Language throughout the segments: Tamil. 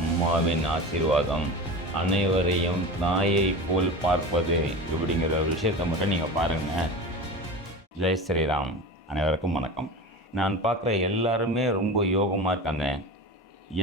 அம்மாவின் ஆசீர்வாதம், அனைவரையும் தாயை போல் பார்ப்பது இப்படிங்கிற ஒரு விஷயத்தை மட்டும் நீங்கள் பாருங்கள். ஜெய் ஸ்ரீராம். அனைவருக்கும் வணக்கம். நான் பார்க்குற எல்லாருமே ரொம்ப யோகமாக இருக்காங்க.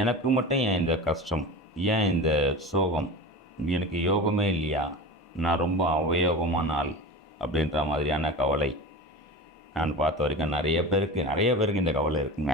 எனக்கு மட்டும் ஏன் இந்த கஷ்டம், ஏன் இந்த சோகம், எனக்கு யோகமே இல்லையா, நான் ரொம்ப அவயோகமான ஆள் அப்படின்ற மாதிரியான கவலை நான் பார்த்த வரைக்கும் நிறைய பேருக்கு இந்த கவலை இருக்குங்க.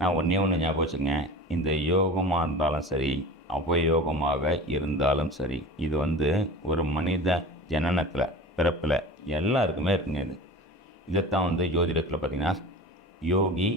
நான் ஒன்றே ஒன்று ஞாபகம் வச்சுங்க, இந்த யோகமாக இருந்தாலும் சரி, அவயோகமாக இருந்தாலும் சரி, இது ஒரு மனித ஜனனத்தில், பிறப்பில் எல்லாருக்குமே இருக்குங்க. இதைத்தான் ஜோதிடத்தில் பார்த்திங்கன்னா யோகி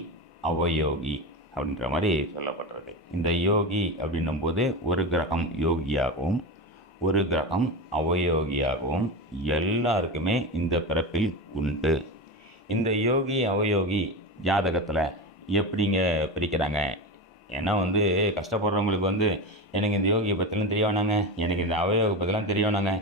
அவயோகி அப்படின்ற மாதிரி சொல்லப்பட்டிருக்கு. இந்த யோகி அப்படின்னும்போது ஒரு கிரகம் யோகியாகவும் ஒரு கிரகம் அவயோகியாகவும் எல்லாருக்குமே இந்த பிறப்பில் உண்டு. இந்த யோகி அவயோகி ஜாதகத்தில் எப்படிங்க பிரிக்கிறாங்க? ஏன்னா கஷ்டப்படுறவங்களுக்கு எனக்கு இந்த யோகியை பற்றிலாம் தெரிய வேணாங்க, எனக்கு இந்த அவயோகை பற்றிலாம் தெரிய வேணாங்க,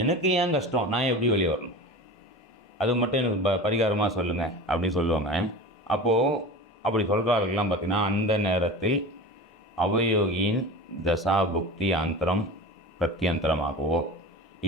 எனக்கு ஏன் கஷ்டம், நான் எப்படி வெளியே வரணும், அது மட்டும் எனக்கு பரிகாரமாக சொல்லுங்கள் அப்படின்னு சொல்லுவாங்க. அப்போது அப்படி சொல்கிறார்கள்லாம் பார்த்திங்கன்னா அந்த நேரத்தில் அவயோகியின் தசாபுக்தி அந்தரம் பிரத்யந்தரமாகவோ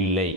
இல்லை.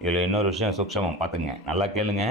இதில் இன்னொரு விஷயம் சூக்ஷமம் பார்த்துங்க, நல்லா கேளுங்க,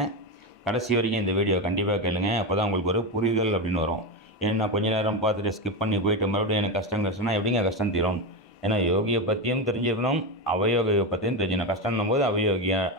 கடைசி வரைக்கும் இந்த வீடியோ கண்டிப்பாக கேளுங்க. அப்போ தான் உங்களுக்கு ஒரு புரிதல் அப்படின்னு வரும். ஏன்னா கொஞ்ச நேரம் பார்த்துட்டு ஸ்கிப் பண்ணி போயிட்டு மறுபடியும் எனக்கு கஷ்டம்னா எப்படிங்க கஷ்டம் தீரும்? ஏன்னா யோகியை பற்றியும் தெரிஞ்சுக்கணும், அவயோகியை பற்றியும் தெரிஞ்சுக்கணும். கஷ்டம்னும் போது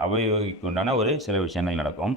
அவயோகிக்கு உண்டான ஒரு சில விஷயங்கள் நடக்கும்.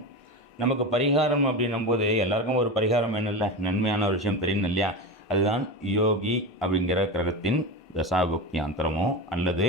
நமக்கு பரிகாரம் அப்படின்னும் போது எல்லாருக்கும் ஒரு பரிகாரம் வேணும் இல்லை, நன்மையான ஒரு விஷயம் தெரியணும் இல்லையா? அதுதான் யோகி அப்படிங்கிற கிரகத்தின் தசாபுக்தி அந்தரமோ அல்லது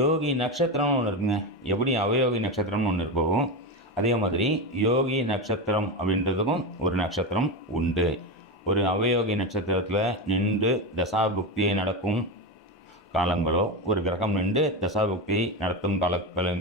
யோகி நட்சத்திரம்னு ஒன்று இருக்குங்க. எப்படி அவயோகி நட்சத்திரம்னு ஒன்று இருக்கோ அதே மாதிரி யோகி நட்சத்திரம் அப்படின்றதுக்கும் ஒரு நட்சத்திரம் உண்டு. ஒரு அவயோகி நட்சத்திரத்தில் நின்று தசாபுக்தியை நடக்கும் காலங்களோ, ஒரு கிரகம் நின்று தசாபுக்தியை நடத்தும்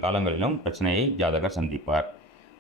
காலங்களிலும் பிரச்சனையை ஜாதகர் சந்திப்பார்.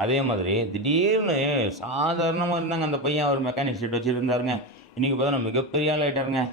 அதே மாதிரி திடீர்னு சாதாரணமாக இருந்தாங்க அந்த பையன், ஒரு மெக்கானிக் ஷீட் வச்சுருந்தாருங்க, இன்றைக்கி பார்த்தோன்னா மிகப்பெரிய ஆள் ஆகிட்டாருங்க.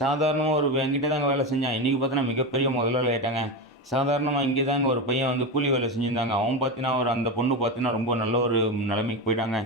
சாதாரணமாக ஒரு என்கிட்ட தாங்க வேலை செஞ்சான், இன்றைக்கி பார்த்தோன்னா மிகப்பெரிய முதலாளி ஆகிட்டாங்க. சாதாரணமாக இங்கே தாங்க ஒரு பையன் கூலி வேலை செஞ்சுருந்தாங்க, அவன் பார்த்தீங்கன்னா அந்த பொண்ணு பார்த்தீங்கன்னா ரொம்ப நல்ல ஒரு நிலைமைக்கு போயிட்டாங்க.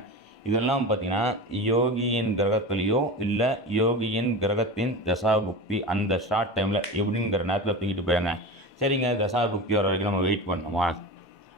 இதெல்லாம் பார்த்தீங்கன்னா யோகியின் கிரகத்துலேயோ இல்லை யோகியின் கிரகத்தின் தசாபுக்தி அந்த ஷார்ட் டைமில் எப்படிங்கிற நேரத்தில் தூக்கிட்டு போயாங்க. சரிங்க, தசாபுக்தி வர வரைக்கும் நம்ம வெயிட் பண்ணணுமா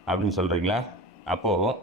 அப்படின்னு சொல்கிறீங்களா? அப்போது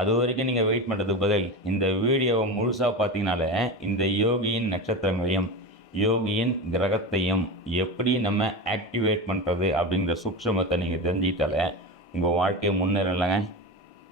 அது வரைக்கும் நீங்கள் வெயிட் பண்ணுறதுக்கு பதில் இந்த வீடியோவை முழுசாக பார்த்தீங்கனாலே இந்த யோகியின் நட்சத்திரங்களையும் யோகியின் கிரகத்தையும் எப்படி நம்ம ஆக்டிவேட் பண்ணுறது அப்படிங்கிற சூக்ஷ்மத்தை நீங்கள் தெரிஞ்சுக்கிட்டாலே உங்கள் வாழ்க்கையை முன்னேறலைங்க.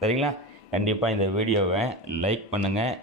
சரிங்களா? கண்டிப்பாக இந்த வீடியோவை லைக் பண்ணுங்கள்,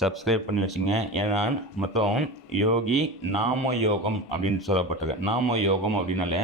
சப்ஸ்கிரைப் பண்ணி வச்சுங்க. ஏன்னா மொத்தம் யோகி நாம யோகம் அப்படின்னு சொல்லப்பட்டிருக்கு. நாம யோகம் அப்படின்னாலே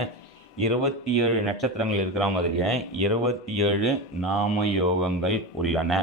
27 நட்சத்திரங்கள் இருக்கிற மாதிரியே 27 நாம யோகங்கள் உள்ளன.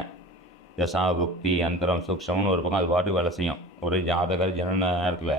தசாபுக்தி அந்தரம் சூக்ஷம்னு ஒரு பக்கம் அது பாட்டு வேலை செய்யும். ஒரு ஜாதகர் ஜனன நேரத்தில்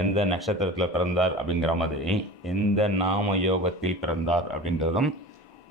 எந்த நட்சத்திரத்தில் பிறந்தார் அப்படிங்கிற மாதிரி எந்த நாம யோகத்தில் பிறந்தார் அப்படின்றதும்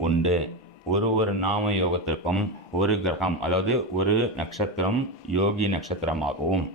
உண்டு. ஒரு நாம யோகத்திற்கும் ஒரு கிரகம், அதாவது ஒரு நட்சத்திரம் யோகி நட்சத்திரமாகவும்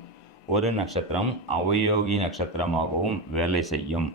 ஒரு நட்சத்திரம் அவயோகி நட்சத்திரமாகவும் வேலை செய்யும்.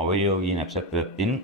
அவயோகி நட்சத்திரத்தின்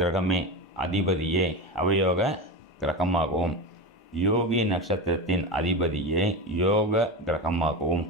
கிரகமே அதிபதியே அவயோக கிரகமாகவும் யோகி நட்சத்திரத்தின் அதிபதியே யோக கிரகமாகவும்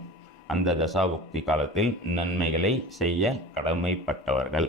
அந்த தசாபுக்தி காலத்தில் நன்மைகளை செய்ய கடமைப்பட்டவர்கள்.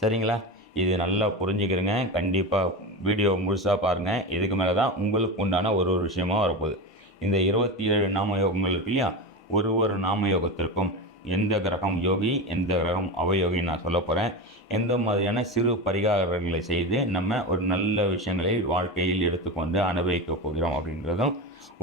சரிங்களா? இது நல்லா புரிஞ்சுக்கிறேங்க. கண்டிப்பாக வீடியோ முழுசாக பாருங்கள். இதுக்கு மேலே தான் உங்களுக்கு உண்டான ஒரு விஷயமாக வரப்போகுது. இந்த 27 நாமயோகங்கள் இருக்கு இல்லையா, ஒரு நாமயோகத்திற்கும் எந்த கிரகம் யோகி எந்த கிரகம் அவயோகி நான் சொல்ல போகிறேன். எந்த மாதிரியான சிறு பரிகாரங்களை செய்து நம்ம ஒரு நல்ல விஷயங்களை வாழ்க்கையில் எடுத்துக்கொண்டு அனுபவிக்க போகிறோம் அப்படின்றதும்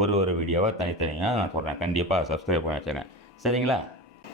ஒரு வீடியோவை தனித்தனியாக நான் சொல்கிறேன். கண்டிப்பாக சப்ஸ்கிரைப் பண்ணி வச்சுருக்கேன். சரிங்களா?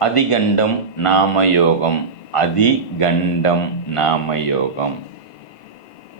அதிகண்டம் நாமயோகம். அதிகண்டம் நாமயோகம்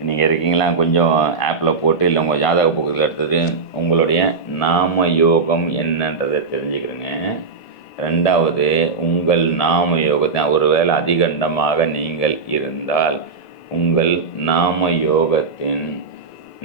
நீங்கள் இருக்கீங்களா? கொஞ்சம் ஆப்பில் போட்டு இல்லை உங்கள் ஜாதக புத்தகத்தில் எடுத்துகிட்டு உங்களுடைய நாமயோகம் என்னன்றதை தெரிஞ்சுக்கிறேங்க. ரெண்டாவது, உங்கள் நாம யோகத்தை ஒருவேளை அதிகண்டமாக நீங்கள் இருந்தால் உங்கள் நாம யோகத்தின்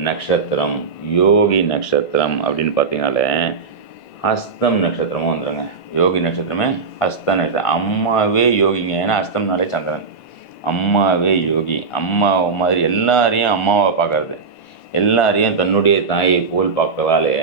நட்சத்திரம் யோகி நட்சத்திரம் அப்படின்னு பார்த்தீங்கன்னாலே ஹஸ்தம் நட்சத்திரமும் வந்துடுங்க. யோகி நட்சத்திரமே ஹஸ்த நட்சத்திரம். அம்மாவே யோகிங்க. ஏன்னா ஹஸ்தம்னாலே சந்திரன், அம்மாவே யோகி. அம்மாவை மாதிரி எல்லாரையும் அம்மாவை பார்க்கறது, எல்லாரையும் தன்னுடைய தாயை போல் பார்க்கறதாலே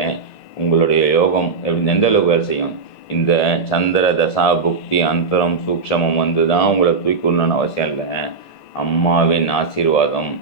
உங்களுடைய யோகம் எப்படி எந்த அளவுக்கு வேலை செய்யும்? இந்த சந்திர தசா புக்தி அந்தரம் சூக்ஷமம் வந்து தான் உங்களை தூக்கணும்னு அவசியம் இல்லை. அம்மாவின் ஆசீர்வாதம்,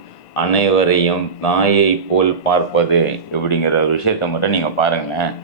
அனைவரையும் தாயை போல் பார்ப்பது இப்படிங்கிற ஒரு விஷயத்தை மட்டும் நீங்கள் பாருங்கள்,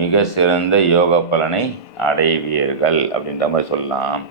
மிக சிறந்த யோக பலனை அடைவீர்கள் அப்படின்ற மாதிரி சொல்லலாம்.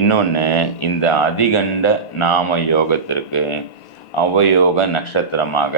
இன்னொன்று, இந்த அதிகண்ட நாம யோகத்திற்கு அவயோக நட்சத்திரமாக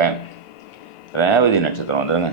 ரேவதி நட்சத்திரம் வந்துடுங்க.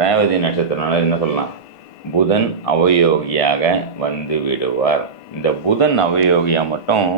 ரேவதி நட்சத்திரனால என்ன சொல்லலாம், புதன் அவயோகியாக வந்து விடுவார். இந்த புதன் அவயோகியாக மட்டும்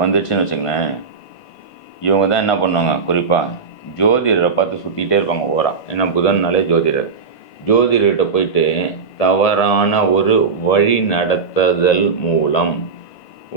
வந்துடுச்சுன்னு வச்சுங்களேன், இவங்க தான் என்ன பண்ணுவாங்க, குறிப்பாக ஜோதிடரை பார்த்து சுற்றிக்கிட்டே இருப்பாங்க ஓரா. ஏன்னா புதன்னாலே ஜோதிடர். ஜோதிடர்கிட்ட போயிட்டு தவறான ஒரு வழி நடத்துதல் மூலம்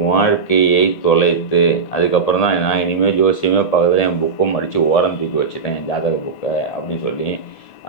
வாழ்க்கையை தொலைத்து, அதுக்கப்புறம் தான் நான் இனிமேல் ஜோசியமே பக்கத்தில் என் புக்கும் அடித்து ஓரம் தூக்கி வச்சுட்டேன், என் ஜாதக புக்கை அப்படின்னு சொல்லி,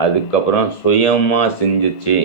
அதுக்கப்புறம் சுயமாக செஞ்சிச்சு,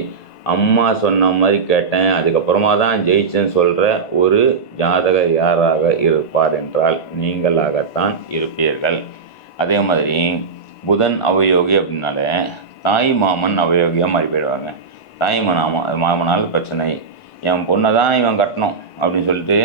அம்மா சொன்ன மாதிரி கேட்டேன், அதுக்கப்புறமா தான் ஜெயிச்சேன்னு சொல்கிற ஒரு ஜாதகர் யாராக இருப்பார் என்றால் நீங்களாகத்தான் இருப்பீர்கள். அதே மாதிரி புதன் அவயோகி அப்படின்னால தாய் மாமன் அவயோகியாக மாறி போயிடுவாங்க. தாய் மாமனால் பிரச்சனை, என் பொண்ணை தான் இவன் கட்டணும் அப்படின்னு சொல்லிட்டு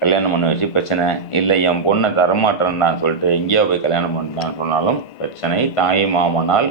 கல்யாணம் பண்ண வச்சு பிரச்சனை, இல்லை என் பொண்ணை தரமாட்டேன்னு சொல்லிட்டு எங்கேயோ போய் கல்யாணம் பண்ணான்னு சொன்னாலும் பிரச்சனை. தாய் மாமனால்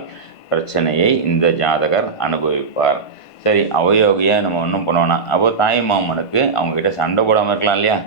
பிரச்சனையை இந்த ஜாதகர் அனுபவிப்பார். சரி, அவயோகியாக நம்ம ஒன்றும் பண்ணுவோன்னா, அப்போ தாய் மாமனுக்கு அவங்கக்கிட்ட சண்டை போடாமல் இருக்கலாம் இல்லையா?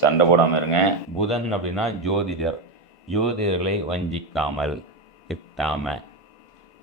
சண்டை போடாமல் இருங்க. புதன் அப்படின்னா ஜோதிடர். ஜோதிடர்களை வஞ்சிக்காமல், திட்டாமல்,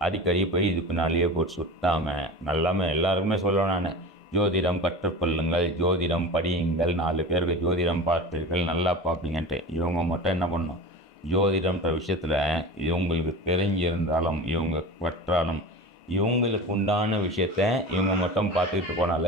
அடிக்கடி போய் இது பின்னாலேயே போட்டு சுட்டாமல், நல்லாமல் எல்லாருக்குமே சொல்லுவேன் நான், ஜோதிடம் கற்றுக்கொள்ளுங்கள், ஜோதிடம் படியுங்கள், 4 பேருக்கு ஜோதிடம் பார்ப்பீர்கள், நல்லா பார்ப்பீங்கன்ட்டு. இவங்க மட்டும் என்ன பண்ணணும், ஜோதிடம்ன்ற விஷயத்தில் இவங்களுக்கு தெரிஞ்சிருந்தாலும் இவங்க கற்றாலும் இவங்களுக்கு உண்டான விஷயத்த இவங்க மட்டும் பார்த்துக்கிட்டு போனால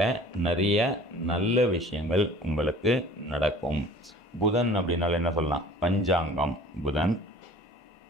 நிறைய நல்ல விஷயங்கள் உங்களுக்கு நடக்கும். புதன் அப்படின்னால என்ன சொல்லலாம், பஞ்சாங்கம் புதன்.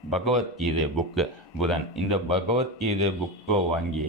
பகவத்கீதை புக்கு புதன். இந்த பகவத்கீதை புக்கை வாங்கி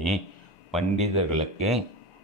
பண்டிதர்களுக்கு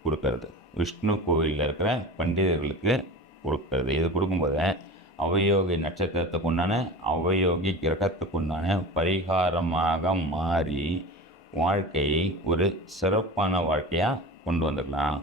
கொடுக்கறது, விஷ்ணு கோவிலில் இருக்கிற பண்டிதர்களுக்கு கொடுக்கறது. இது கொடுக்கும்போது அவயோகி நட்சத்திரத்துக்கு உண்டான அவயோகி கிரகத்துக்கு உண்டான பரிகாரமாக மாறி வாழ்க்கையை ஒரு சிறப்பான வாழ்க்கையாக கொண்டு வந்துக்கலாம்.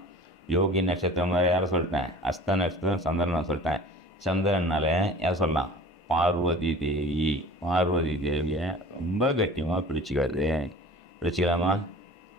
யோகி நட்சத்திரம் யாரை சொல்லிட்டேன், அஸ்த நட்சத்திரம் சந்திரனை சொல்லிட்டேன். சந்திரனால் யார் சொல்லலாம், பார்வதி தேவி. பார்வதி தேவியை ரொம்ப கட்டியமாக பிடிச்சிக்கலாமா?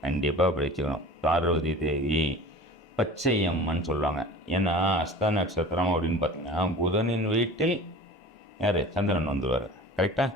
கண்டிப்பாக பிடிச்சிக்கணும். பார்வதி தேவி பச்சையம்மன் சொல்லுவாங்க. ஏன்னா அஸ்த நட்சத்திரம் அப்படின்னு பார்த்தீங்கன்னா புதனின் வீட்டில் யார், சந்திரன் வந்துடுவார். கரெக்டாக?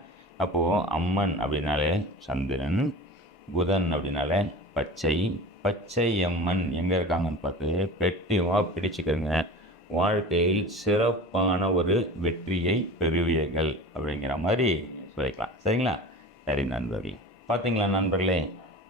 அப்போது அம்மன் அப்படின்னாலே சந்திரன், புதன் அப்படின்னாலே பச்சையம்மன் எங்கே இருக்காங்கன்னு பார்த்து கெட்டியமாக பிடிச்சிக்கிறங்க. வாழ்க்கையில் சிறப்பான ஒரு வெற்றியை பெறுவீர்கள் அப்படிங்கிற மாதிரி சொல்லிக்கலாம். சரிங்களா? சரி நண்பர்களே, பார்த்தீங்களா நண்பர்களே,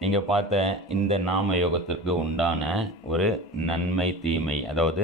நீங்கள் பார்த்த இந்த நாம யோகத்திற்கு உண்டான ஒரு நன்மை தீமை, அதாவது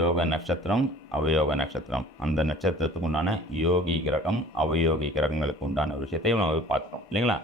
யோக நட்சத்திரம் அவயோக நட்சத்திரம், அந்த நட்சத்திரத்துக்கு உண்டான யோகி கிரகம் அவயோகி கிரகங்களுக்கு உண்டான விஷயத்தை நம்ம பார்த்தோம் இல்லைங்களா?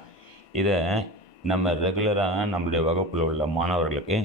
இதை நம்ம ரெகுலராக நம்மளுடைய வகுப்பில் உள்ள மாணவர்களுக்கு,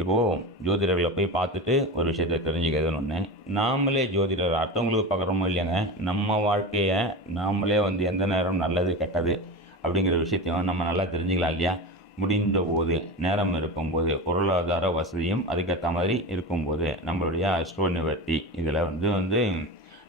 இப்போது ஜோதிடர்களை போய் பார்த்துட்டு ஒரு விஷயத்தை தெரிஞ்சுக்கிறதுன்னு ஒன்று, நாமளே ஜோதிடர் அடுத்தவங்களுக்கு பார்க்குறோமோ இல்லையாங்க, நம்ம வாழ்க்கையை நாமளே எந்த நேரம் நல்லது கெட்டது அப்படிங்கிற விஷயத்தையும் நம்ம நல்லா தெரிஞ்சுக்கலாம் இல்லையா? முடிந்த போது, நேரம் இருக்கும்போது, பொருளாதார வசதியும் அதுக்கேற்ற மாதிரி இருக்கும்போது நம்மளுடைய அஸ்ட்ரோ நிவர்த்தி இதில்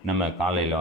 நம்ம காலையில்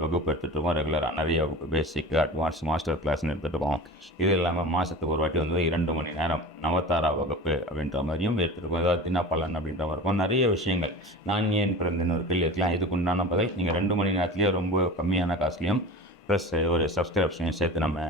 வகுப்பு எடுத்துகிட்ருக்கோம். ரெகுலராக நிறைய வகுப்பு, பேசிக், அட்வான்ஸ், மாஸ்டர் கிளாஸ்னு எடுத்துகிட்ருக்கோம். இது இல்லாமல் மாதத்துக்கு ஒரு வாட்டி 2 மணி நேரம் நவதாரா வகுப்பு அப்படின்ற மாதிரியும் எடுத்துகிட்ருக்கோம். ஏதாவது தினப்பலன் அப்படின்ற மாதிரி இருக்கும். நிறைய விஷயங்கள், நான் ஏன் பிறந்தேன்னு ஒரு கேள்வி இருக்கலாம். இதுக்கு உண்டான பதில் நீங்கள் 2 மணி நேரத்துலேயே ரொம்ப கம்மியான காசுலையும் ப்ளஸ் ஒரு சப்ஸ்கிரிப்ஷனையும் சேர்த்து நம்ம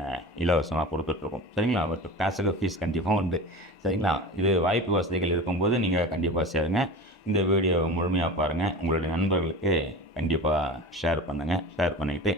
இலவசமாக கொடுத்துட்ருக்கோம். சரிங்களா? பட் கிளாஸுக்கு ஃபீஸ் கண்டிப்பாக உண்டு. சரிங்களா? இது வாய்ப்பு வசதிகள் இருக்கும்போது நீங்கள் கண்டிப்பாக சேருங்க. இந்த வீடியோவை முழுமையாக பாருங்கள். உங்களுடைய நண்பர்களுக்கு கண்டிப்பாக ஷேர் பண்ணுங்கள். ஷேர் பண்ணிக்கிட்டு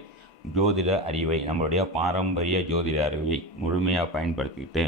ஜோதிட அறிவை, நம்மளுடைய பாரம்பரிய ஜோதிட அறிவை முழுமையாக பயன்படுத்திக்கிட்டு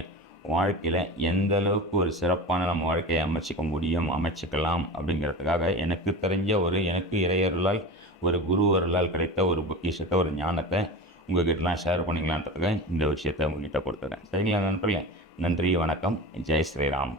வாழ்க்கையில் எந்த அளவுக்கு ஒரு சிறப்பான நம்ம வாழ்க்கையை அமைச்சிக்கலாம் அப்படிங்கிறதுக்காக எனக்கு தெரிஞ்ச எனக்கு இறையருளால், ஒரு குருவர்களால் கிடைத்த ஒரு பொக்கிஷத்தை, ஒரு ஞானத்தை உங்கள்கிட்டலாம் ஷேர் பண்ணிக்கலான்றதுக்காக இந்த விஷயத்தை உங்கள்கிட்ட கொடுத்துறேன். சரிங்களா நண்பர்களே? நன்றி, வணக்கம், ஜெய் ஸ்ரீராம்.